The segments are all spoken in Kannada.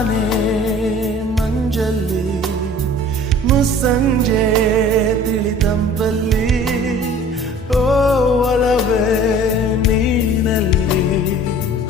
ತಾನೆ ಮಂಜಲ್ಲಿ ಮುಸ್ಸಂಜೆ ತಿಳಿತಂಪಲ್ಲಿ ಓ ಒಲವೇ ನೀನಲ್ಲಿ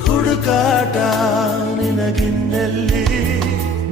ಹುಡುಕಾಟ ನಿನಗಿನ್ನಲ್ಲಿ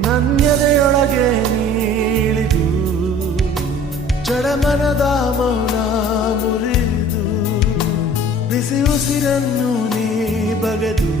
ನನ್ಯದೆಯೊಳಗೆ ನೀಳಿದು ಜಡಮನದ ಮೌನ ಮುರಿದು ಬಿಸಿ ಉಸಿರನ್ನು ನೀ ಬಗೆದು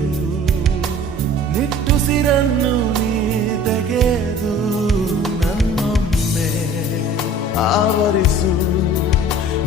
ನಿಟ್ಟುಸಿರನ್ನು ನೀ ತೆಗೆದು ನನ್ನೊಮ್ಮೆ ಆವರಿಸು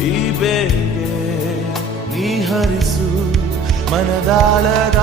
ಈ ಬೇಗೆ ನೀ ಹರಿಸು ಮನದಾಳದ